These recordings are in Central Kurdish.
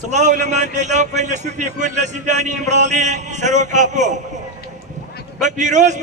سڵاو لەمان لێلا و فەیلسوفی کورد لە زیندانی ئیمڕاڵی سەرۆک ئاپۆ بە پیرۆز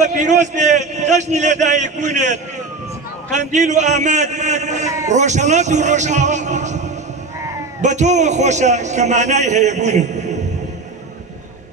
بێ جەژنی لێدایک بوونێت قەندیل و ئامەد ڕۆژهەڵات و ڕۆژئاوا بە تۆوە خۆشە کە مانای هەیە بوونم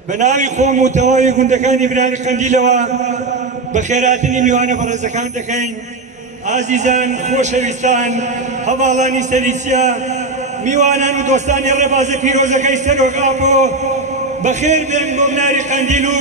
بە ناوی خۆم و تەواوی گوندەکانی برانی قەندیلەوە بە خێراتنی میوانە بەڕێزەکان دەکەین. ئازیزان خۆشەویستان هەواڵانی سەریسیا میوانان و دۆستانی ڕێبازە پیرۆزەکەی سەرۆک ئاپۆ بەخێر بێن بۆ بناری قەندیل و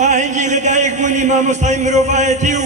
ئاهەنگی لەدایکبوونی مامۆستای مرۆڤایەتی و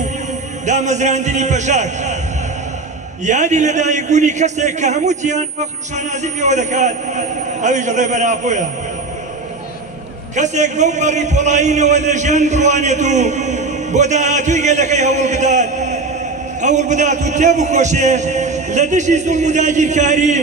دامەزراندنی پەژار. یادی لەدایکبوونی کەسێک کە هەموو جیان فەخر و شانازی پێوە دەکات ئەویش ڕێبەر ئاپۆیە، کەسێک بەو پەڕی پۆڵایینەوە لە ژیان بڕوانێت و بۆ داهاتووی گەلەکەی هەوڵ بدات و تێبخۆشێ لە دژی زوڵم و داگیرکاری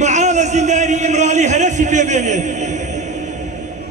مەعاڵە زیندانی ئیمڕاڵی هەرەسی پێبێنێت.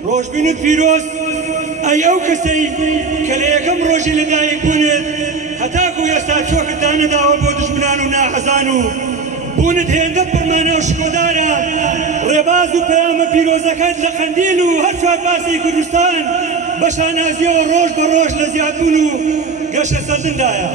ڕۆژبینت پیرۆز ئەی ئەو کەسەی کە لە یەکەم ڕۆژی لەدایک بوونێت هەتاکو ئێستا چۆکت دانەداوە بۆ دژمنان و ناحەزان و بوونت هێندە پڕمانە و شکۆدارە ڕێباز و پەیامە پیرۆزەکەت لە قەندیل و هەر چوارپاسی کوردستان بە شانازیەوە ڕۆژ بە ڕۆژ لە زیادبوون و گەشە سەردندایە.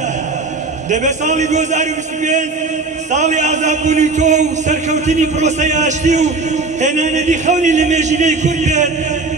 دەبێت ساڵی 2025 ساڵی ئازادبوونی تۆ و سەرکەوتنی پرۆسەی ئاشتی و هێنانەری خەونی لە مێژینەی کورد بێت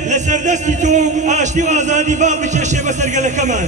لە سەردەستی تۆ و ئاشتی و ئازادی باڵ بکێشێ بە سەرگەلەکەمان.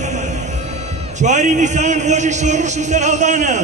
4 نیسان ڕۆژی شۆڕش و سەرهەڵدانە،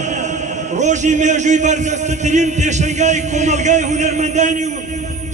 ڕۆژی مێژووی بەرجەستەترین پێشەنگای کۆمەڵگای هونەرمەندانی و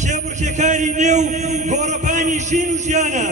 کێبڕکێکاری نێو گۆڕەپانی ژین و ژیانە،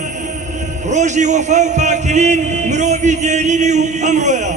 ڕۆژی وەفا و پاکترین مرۆڤی دێرینی و ئەمڕۆیە،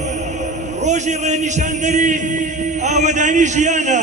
ڕۆژی ڕێنیشاندەری ئاوەدانی ژیانە.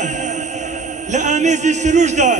لە ئامێزی سروشدا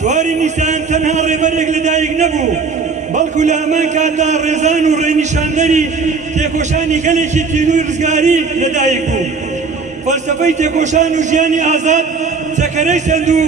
4 نیسان تەنها ڕێبەرێک لەدایک نەبوو، بەڵکو لە هەمان کاتدا ڕێزان و ڕێنیشاندەری تێکۆشانی گەلێکی تینووی ڕزگاری لەدایک بوو. فەلسەفەی تێکۆشان و ژیانی ئازاد چەکەرەی سەند و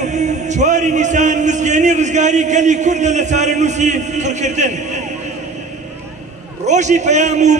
4 نیسان مزگەێنی ڕزگاری گەلی کوردە لە چارەنووسی قڕکردن. ڕۆژی پەیام و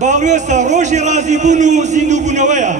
باڵوێستە، ڕۆژی ڕازیبوون و زیندووبوونەوەیە.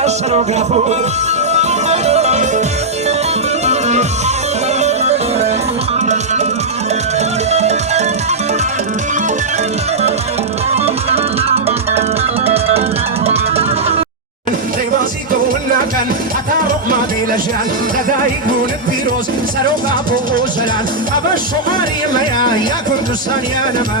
لجان لدایک بوونت پیرۆز سەرۆک ئاپۆ ئۆژەلان ئەمە شوعاری ئێمەیە یا کوردستانیانەمە.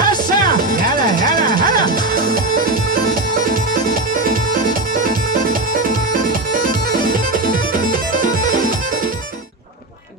ئەسا هەلا هەلا هەلا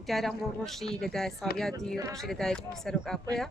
دیارە ئەمڕۆ ڕۆژی لەدای ساڵیادی ڕۆژی لەدایکبوونی سەرۆک ئاپۆیە.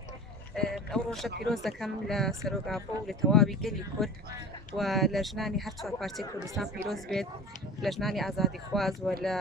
ئەو ڕۆژە پیرۆز دەکەم لە سەرۆک ئاپۆ و لە تەواوی گەلی کورد و لە ژنانی هەر چوار پارچەی کوردستان پیرۆز بێت، لە ژنانی ئازادی خواز و لە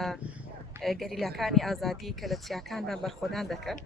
گەریلاکانی ئازادی کە لە چیاکاندا بەرخۆدان دەکەن.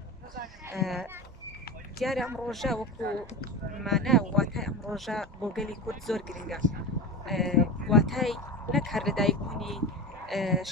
دیارە ئەم ڕۆژە وەکو مانە واتای ئەم ڕۆژە بۆ گەلی کورد زۆر گرنگە، واتای نەک هەر لەدایکبوونی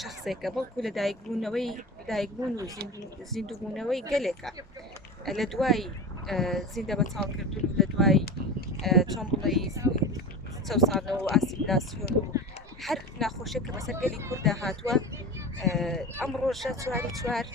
شخصێکە بەڵکو لە دایکبوون و زیندووبوونەوەی گەلێکە لە دوای زیندە بە چاڵکردن و لە دوای چۆن بڵێ چەسانەوە و ئاسیلاسیۆن و هەر ناخۆشیە کە بەسەر گەلی کووردا هاتووە. ئەم ڕۆژە 4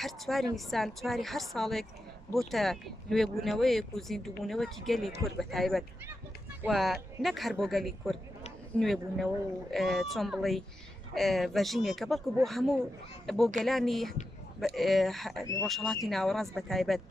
هەر 4 نیسان 4 هەر ساڵێک بۆتە نوێبوونەوەیەک و زیندووبوونەوەکی گەلی کورد بە تایبەت و نەک هەر بۆ گەلی کورد نوێبوونەوە و چۆن بڵێ ڤەژینێکە بەڵکو بۆ هەموو بۆ گەلانی ڕۆژهەڵاتی ناوەڕاست بە تایبەت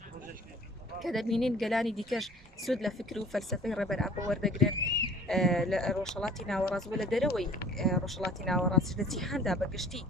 کە دەبینین گەلانی دیکەش سود لە فکر و فەلسەفەی ڕێبەر ئاپۆ وەردەگرن لە ڕۆژهەڵاتی ناوەڕاست و لە دەرەوەی ڕۆژهەڵاتی ناوەڕاست لە جیهاندا بەگشتی.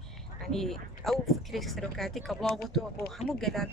ینی ئەو فکرێک سەرۆکاتی کە بڵاو بۆتەوە بۆ هەموو گەلان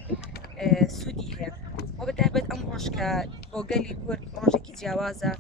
سوودی هەیە و بە تایبەت ئەم ڕۆژ کە بۆ گەلی کورد ڕۆژێکی جیاوازە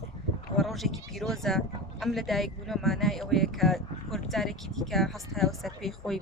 و ڕۆژێکی پیرۆزە. ئەم لەدایکبوونە مانای ئەوەیە کە کورد جارێکی دیکە هەستایەوە سەرپێی خۆی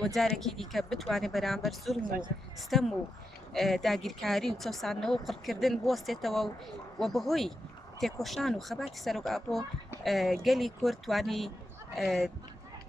و جارێکی دیکە بتوانێت بەرامبەر زوڵم و ستەم و داگیرکاری و چەسانەوە و قڕکردن بوەستێتەوە و بەهۆی تێکۆشان و خەباتی سەرۆک ئاپۆ گەلی کورد توانی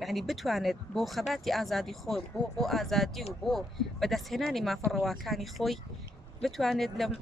يعني بتوانێت بۆ خەباتی ئازادی خۆی بۆ ئازادی و بۆ بەدەستهێنانی مافەڕەواکانی خۆی بتوانێت لەم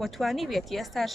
وەتوانی وێتی ئێستاش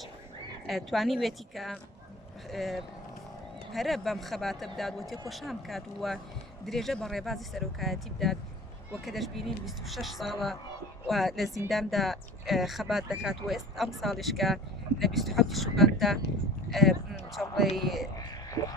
توانی وێتی کە هەرە بەم خەباتە بدات و تێکۆشام کات وە درێژە بە ڕێبازی سەرۆکایەتی بدات وە کە دەشبینین 26 ساڵە و لە زینداندا خەبات دەکات و ئێست ئەم ساڵیشکە لە 27 شوباتدا چۆڵی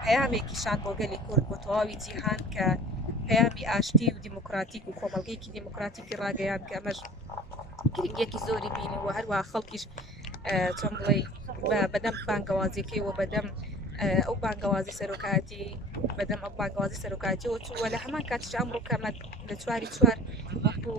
پەیامێکی شان بۆ گەلی کورد بۆ تەواوی جیهان کە پەیامی ئاشتی و دیموکراتیک و کۆمەڵگەیەکی دیموکراتیکی ڕاگەیان کە ئەمەش گرنگێکی زۆری بینی و هەروە خەڵکیش چۆن بڵێ بەدەم بانگەوازیەکەی و بەدەم ئەو بانگەوازی سەرۆکایەتی بەدەم ئەو بانگەوازی سەرۆکایەتیەوە چووە لە هەمان کاتیش ئەمڕۆ کەمە لە چواری چوار وەکو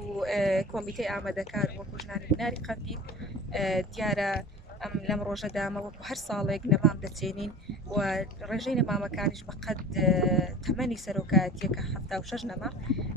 کۆمیتەی ئامادەکار وەکو ژنانی بناری قەندیل دیارە ئەم لەم ڕۆژەدامە وەکو هەر ساڵێک نەمام دەچێنین و ڕێژەی نەمامەکانیش بەقەد تەمەنی سەرۆکایەتیەکە 76 نەما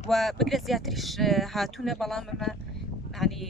و بگرە زیاتریش هاتوونە بەڵام ئەمە ینی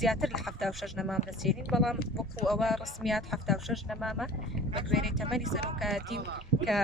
زیاتر لە 76 نەمام دەچێنین بەڵام وەکو ئەوە ڕسمیات 76 نەمامە بە گوێرەی تەمەنی سەرۆکایەتی کە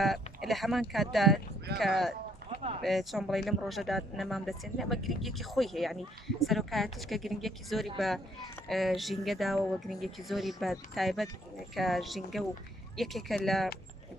لە هەمان کاتدا کە چۆن بڵێ لەم ڕۆژەدا نەمام دەچێن ئەمە گرنگێکی خۆی هەیە ینی سەرۆکایەتیش کە گرنگێکی زۆری بە ژینگەداوە گرنگێکی زۆری بە تایبەت کە ژینگە و یەکێکە لە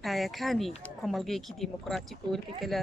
پایەکانی کۆمەڵگەیەکی دیموکراتیک و یەکێکە لە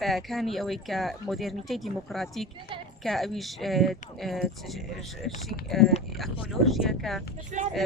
پایەکانی ئەوەی کە مۆدرنیتەی دیموکراتیک کە ئەویش ئەکۆلۆژیە کە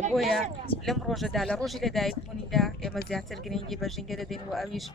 بۆیە لەم ڕۆژەدا لە ڕۆژی لەدایکبوونیدا ئێمە زیاتر گرنگی بە ژینگە دەدەین و ئەویش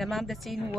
نەمام دەچین و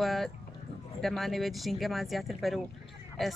دەمانەوێت ژینگەمان زیاتر بەرەو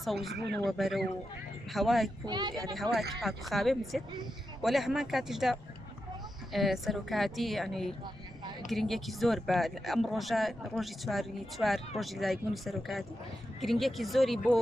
سەوزبوونەوە بەرەو هەوای و ینی هەوایکی پاک و خاوێ بچێت و لە هەمان کاتیشدا سەرۆکایەتی ینی گرنگێکی زۆر بە ئەم ڕۆژە ڕۆژی چوار ڕۆژی لایگبوونی سەرۆکایەتی گرنگێکی زۆری بۆ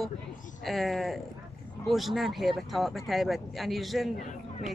ژنان هەیە بە تایبەت ینی ژن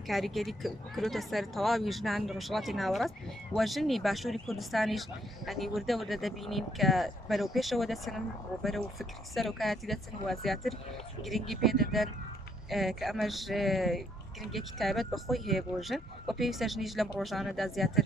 کاریگەری کردۆتە سەر تەواوی ژنان ڕۆژهەڵاتی ناوەڕاست و ژنی باشووری کوردستانیش ئەنی وردە وردە دەبینین کە بەرەو پێشەوە دەچن و بەرەو فکری سەرۆکایەتی دەچن و زیاتر گرنگی پێ دەدەن کە ئەمەش گرنگێکی تایبەت بەخۆی هەیە بۆ ژن و پێویستە ژنیش لەم ڕۆژانەدا زیاتر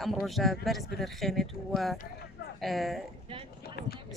ئەم ڕۆژە بەرز بنرخێنێت و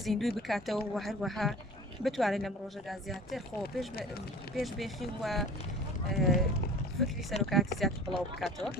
زیندوی بکاتەوە و هەروەها بتوانێت لەم ڕۆژەدا زیاتر خۆ پێش بێخی و فکری سەرۆکایەتی زیاتر بڵاو بکاتەوە.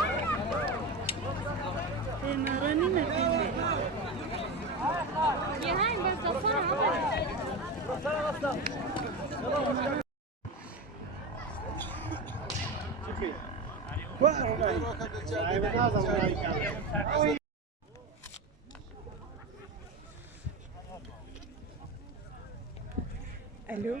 الو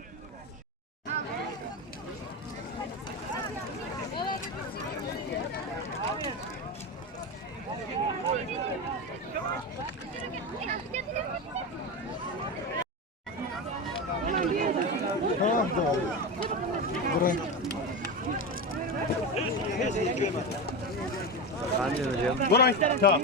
برای تا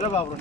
ربا برای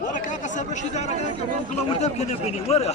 ورا كاكا سبشي دارك والله ورده بكنا بني ورا